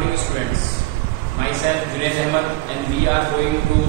morning students. Myself Junaid Ahmed and we are going to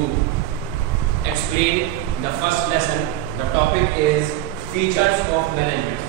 explain the first lesson. The topic is features of management.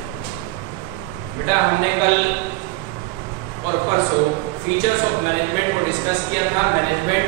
बेटा हमने कल और परसों features of management को discuss किया था. Management,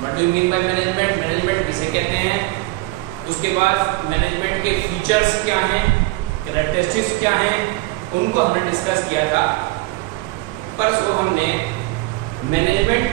what do you mean by management, management किसे कहते हैं, उसके बाद मैनेजमेंट के फीचर्स क्या हैं, कैरेक्टरिस्टिक्स क्या हैं, उनको हमने डिस्कस किया था. परसों हमने मैनेजमेंट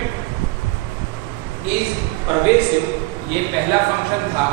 इज परवेसिव, ये पहला फंक्शन था,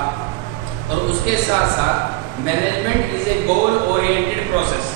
और उसके साथ साथ management is A goal oriented process,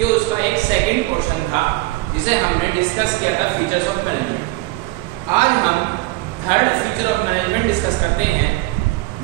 ये उसका एक सेकंड पोर्शन था जिसे हमने डिस्कस किया था फीचर्स ऑफ मैनेजमेंट. आज हम third feature of management discuss करते हैं.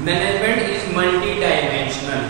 Management is multi dimensional.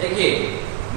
देखिए,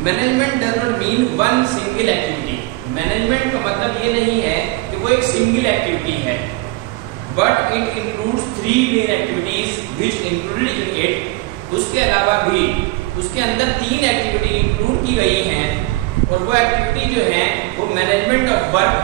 management does not mean one single activity. Management का मतलब ये नहीं है कि वो एक सिंगल एक्टिविटी है, but it includes three main activities which included in it. उसके अलावा भी उसके अंदर तीन एक्टिविटी इंक्लूड की गई हैं, और वो एक्टिविटी जो है वो management of work,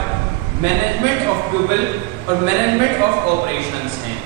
management of people और मैनेजमेंट ऑफ ऑपरेशंस हैं.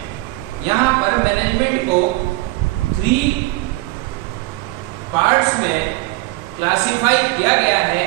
यहाँ पर मैनेजमेंट को थ्री पार्ट्स में क्लासिफाई किया गया है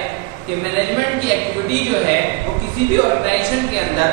कि मैनेजमेंट की एक्टिविटी जो है वो किसी भी ऑर्गेनाइजेशन के अंदर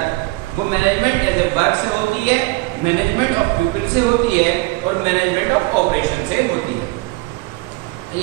वो मैनेजमेंट एज ए वर्क से होती है, मैनेजमेंट ऑफ पीपल से होती है और मैनेजमेंट ऑफ ऑपरेशन से होती है.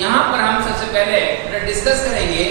यहाँ पर हम सबसे पहले डिस्कस करेंगे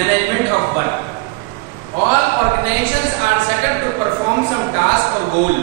management of work. All organisations are set up to perform some task और गोल.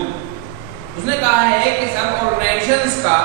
उसने कहा है कि सब ऑर्गेनाइजेशंस का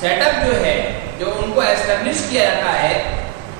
सेटअप जो है, जो उनको एस्टेब्लिश किया जाता है,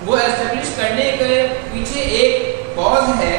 वो एस्टेब्लिश करने के पीछे एक कॉज है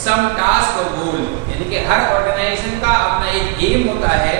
सम टास्क और गोल. यानी कि हर ऑर्गेनाइजेशन का अपना एक एम होता है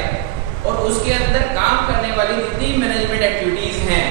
और उसके अंदर काम करने वाली जितनी मैनेजमेंट एक्टिविटीज हैं,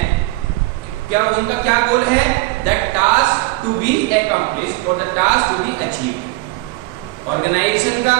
क्या उनका क्या गोल है, that task to be accomplished और the task to be achieved. Organisation का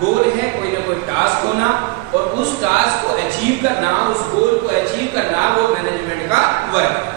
गोल है कोई ना कोई टास्क होना, और उस टास्क को अचीव करना, उस गोल को अचीव करना, वो मैनेजमेंट का वर्क है.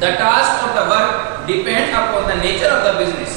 द टास्क और the work depend upon the nature of the business.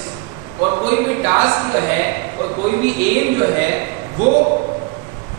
और कोई भी टास्क जो है और कोई भी एम जो है वो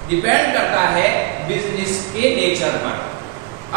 डिपेंड करता है बिजनेस के नेचर पर.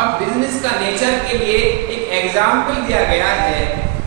अब बिजनेस का नेचर के लिए एक एग्जाम्पल दिया गया है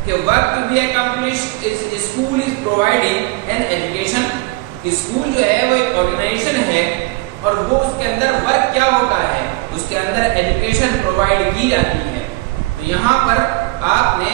कि work to be accomplished is school is providing an education. School जो है वो एक ऑर्गेनाइजेशन है और वो उसके अंदर वर्क क्या होता है, उसके अंदर एजुकेशन प्रोवाइड की जाती है. तो यहाँ पर आपने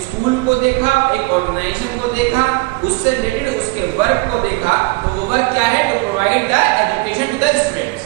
स्कूल को देखा, एक ऑर्गेनाइजेशन को देखा, उससे रिलेटेड उसके वर्क को देखा. तो वो वर्क क्या है, to provide the education to the students.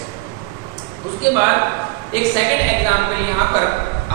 उसके बाद एक सेकंड एग्जांपल यहाँ पर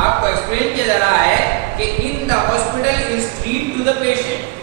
आपको एक्सप्लेन किया जा रहा है कि in the hospital is treat to the patient.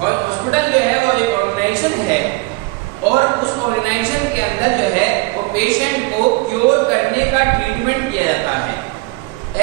Hospital जो है वो एक ऑर्गेनाइजेशन है और उस ऑर्गेनाइजेशन के अंदर जो है वो पेशेंट को क्योर करने का ट्रीटमेंट किया जाता है.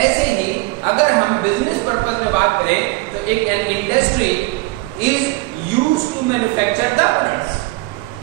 ऐसे ही अगर हम बिजनेस पर्पस में बात करें तो एक industry is used to manufacture the products.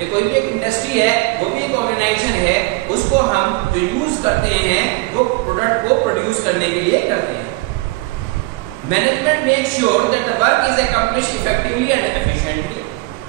ये कोई भी एक इंडस्ट्री है, वो भी एक ऑर्गेनाइजेशन है, उसको हम जो यूज करते हैं वो प्रोडक्ट को प्रोड्यूस करने के लिए करते हैं. Management make sure that the work is accomplished effectively and efficiently.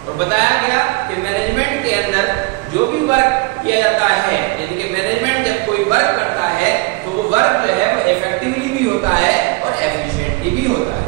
और बताया गया कि मैनेजमेंट के अंदर जो भी वर्क किया जाता है, यानी कि मैनेजमेंट जब कोई वर्क करता है तो वो वर्क जो है वो इफेक्टिवली भी होता है और एफिशिएंटली भी होता है.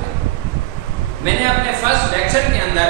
मैंने अपने फर्स्ट लेक्चर के अंदर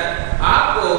आपको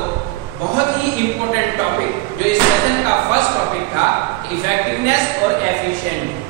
बहुत ही इंपॉर्टेंट टॉपिक, जो इस सेशन का फर्स्ट टॉपिक था, इफेक्टिवनेस और एफिशिएंट,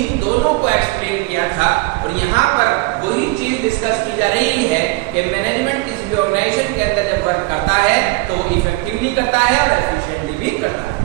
इन दोनों को एक्सप्लेन किया था. और यहाँ पर वही चीज डिस्कस की जा रही है कि मैनेजमेंट किसी भी ऑर्गेनाइजेशन के अंदर जब वर्क करता है तो वो इफेक्टिवली करता है और एफिशिएंटली भी करता है.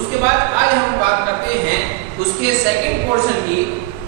उसके बाद आज हम बात करते हैं उसके सेकंड पोर्शन की,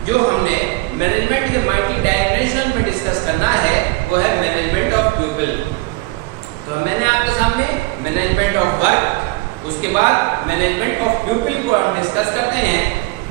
जो हमने मैनेजमेंट के मल्टी डायमेंशनल में डिस्कस करना है, वो है मैनेजमेंट ऑफ पीपल. तो मैंने आपके सामने मैनेजमेंट ऑफ वर्क, उसके बाद मैनेजमेंट ऑफ पीपल को हम डिस्कस करते हैं.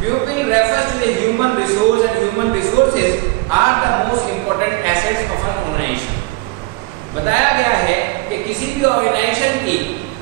People refers to the human resource and human resources are the most important assets of an organization. बताया गया है कि किसी भी ऑर्गेनाइजेशन की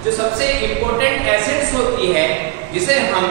जो सबसे इंपॉर्टेंट एसेट्स होती है, जिसे हम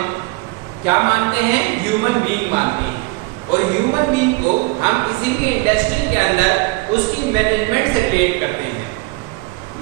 क्या मानते हैं, ह्यूमन बीइंग मानते हैं. और ह्यूमन बीइंग को हम किसी भी इंडस्ट्री के अंदर उसकी मैनेजमेंट से रिलेट करते हैं.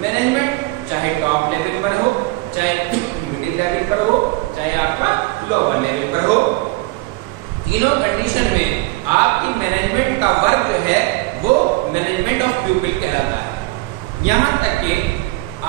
मैनेजमेंट चाहे टॉप लेवल पर हो, चाहे मिडिल लेवल पर हो, चाहे आपका लोअर लेवल पर हो, तीनों कंडीशन में आपकी मैनेजमेंट का वर्क जो है वो मैनेजमेंट ऑफ पीपल कहलाता है। यहाँ तक कि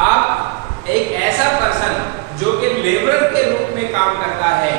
आप एक ऐसा पर्सन जो कि लेबरर के रूप में काम करता है,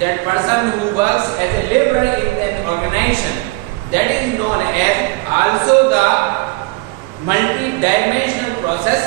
that person who works as a laborer in an organization, that is known as also the multi-dimensional process।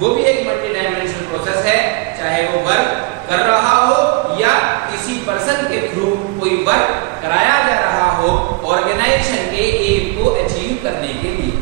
वो भी एक मल्टी-डायमेंशनल प्रोसेस है, चाहे वो वर्क कर रहा हो या किसी पर्सन के थ्रू कोई वर्क कराया जा रहा हो ऑर्गेनाइजेशन के एम को अचीव करने के लिए।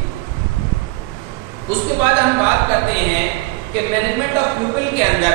उसके बाद हम बात करते हैं कि मैनेजमेंट ऑफ पीपल के अंदर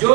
जो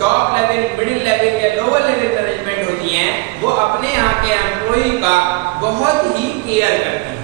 टॉप लेवल, मिडिल लेवल या लोअर लेवल मैनेजमेंट होती हैं, वो अपने यहाँ के एम्प्लॉय का बहुत ही केयर करती हैं।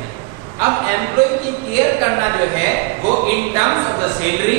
अब एम्प्लॉय की केयर करना जो है वो in terms of the salary,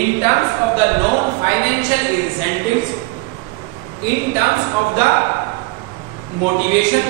in terms of the non financial incentives, in terms of the motivation,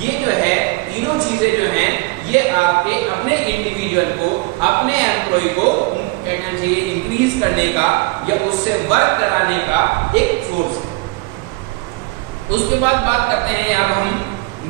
ये जो है तीनों चीजें जो हैं ये आपके अपने इंडिविजुअल को, अपने एम्प्लॉय को कहना चाहिए इंक्रीज करने का या उससे वर्क कराने का एक सोर्स है। उसके बाद बात करते हैं अब हम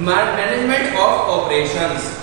management of operations.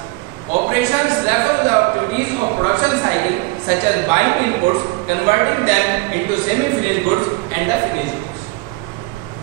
Operations refer to the activities of production cycle such as buying inputs, converting them into semi-finished goods and the finished goods।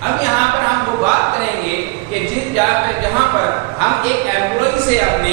अब यहाँ पर हम वो बात करेंगे कि जिस जहाँ पर हम एक एम्प्लॉय से अपने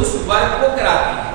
उस वर्क को कराते हैं।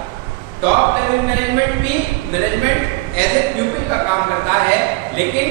टॉप लेवल मैनेजमेंट भी मैनेजमेंट एज ए प्यूपिल का काम करता है, लेकिन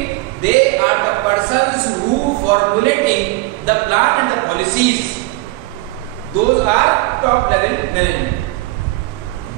they are the persons who formulating the plan and the policies. Those are top level management.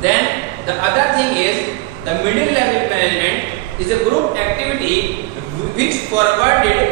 Then the other thing is the middle level management is a group activity which forwarded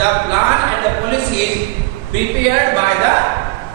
the plan and the policies prepared by the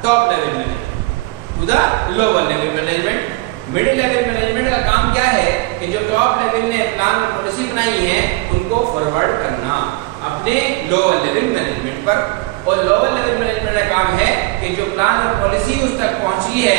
top level management to the lower level management। Middle level management का काम क्या है कि जो top level ने plan और policy बनाई है उनको फॉरवर्ड करना अपने लोअर लेवल मैनेजमेंट पर, और लोअर लेवल मैनेजमेंट का काम है कि जो प्लान और पॉलिसी उस तक पहुंची है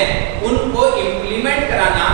उनको इम्प्लीमेंट कराना,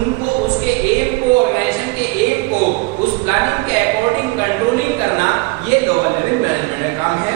उनको उसके एम को, ऑर्गेनाइजेशन के एम को उस प्लानिंग के अकॉर्डिंग कंट्रोलिंग करना, ये लोअर लेवल मैनेजमेंट का काम है।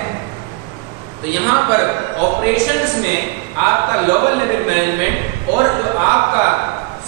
तो यहाँ पर ऑपरेशंस में आपका लोअर लेवल मैनेजमेंट और जो आपका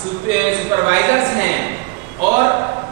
सुपरवाइजर्स हैं और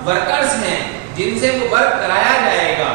वर्कर्स हैं जिनसे वो वर्क कराया जाएगा,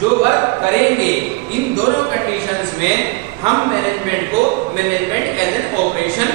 जो वर्क करेंगे, इन दोनों कंडीशंस में हम मैनेजमेंट को management as an operation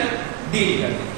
deal करते हैं।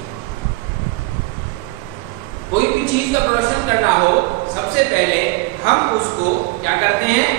कोई भी चीज का प्रोडक्शन करना हो, सबसे पहले हम उसको क्या करते हैं,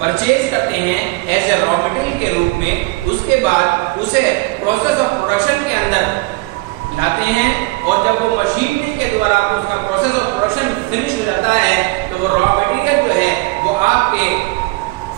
परचेज करते हैं एज ए रॉ मटेरियल के रूप में। उसके बाद उसे प्रोसेस ऑफ प्रोडक्शन के अंदर लाते हैं और जब वो मशीनरी के द्वारा उसका प्रोसेस ऑफ प्रोडक्शन फिनिश हो जाता है तो वो रॉ मटेरियल जो है वो आपके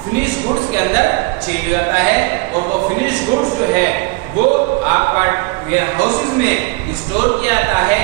फिनिश गुड्स के अंदर चेंज हो जाता है, और वो फिनिश गुड्स जो है वो आपका वेयर हाउसेस में स्टोर किया जाता है।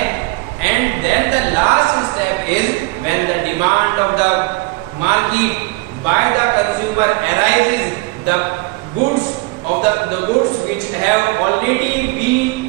And then the last step is when the demand of the market by the consumer arises, the goods of the goods which have already been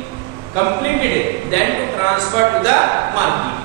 completed then to transfer to the market।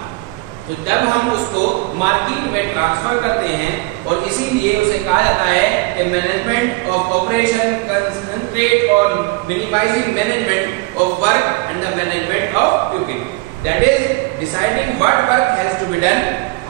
तो जब हम उसको market में transfer करते हैं, और इसीलिए उसे कहा जाता है कि management of operation concentrate on minimising management of work and the management of people, that is deciding what work has to be done,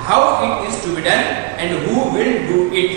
how it is to be done and who will do it।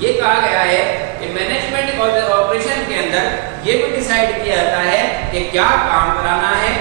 ये कहा गया है कि management और operation के अंदर ये भी डिसाइड किया जाता है कि क्या काम कराना है,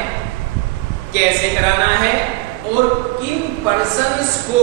कैसे कराना है, और किन पर्सन्स को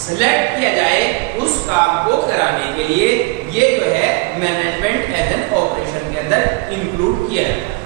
सिलेक्ट किया जाए उस काम को कराने के लिए। ये जो है मैनेजमेंट एज एन ऑपरेशन के अंदर इंक्लूड किया जाता है।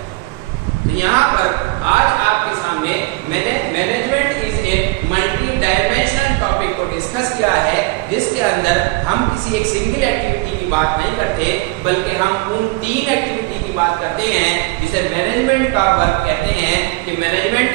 तो यहाँ पर आज आपके सामने मैंने management is a multi dimensional topic को डिस्कस किया है, जिसके अंदर हम किसी एक सिंगल एक्टिविटी की बात नहीं करते, बल्कि हम उन 3 एक्टिविटी की बात करते हैं जिसे मैनेजमेंट का वर्क कहते हैं, कि management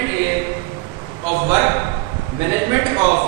of work, management of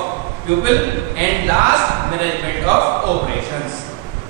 people and last management of operations.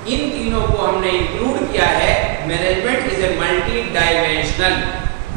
इन तीनों को हमने इंक्लूड किया है। Management is a multi dimensional,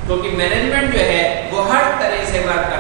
क्योंकि मैनेजमेंट जो है वो हर तरह से वर्क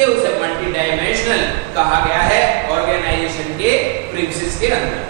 इसलिए उसे मल्टी डायमेंशनल कहा गया है ऑर्गेनाइजेशन के प्रिंसिपल्स के अंदर।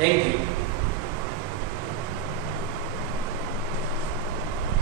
Thank you.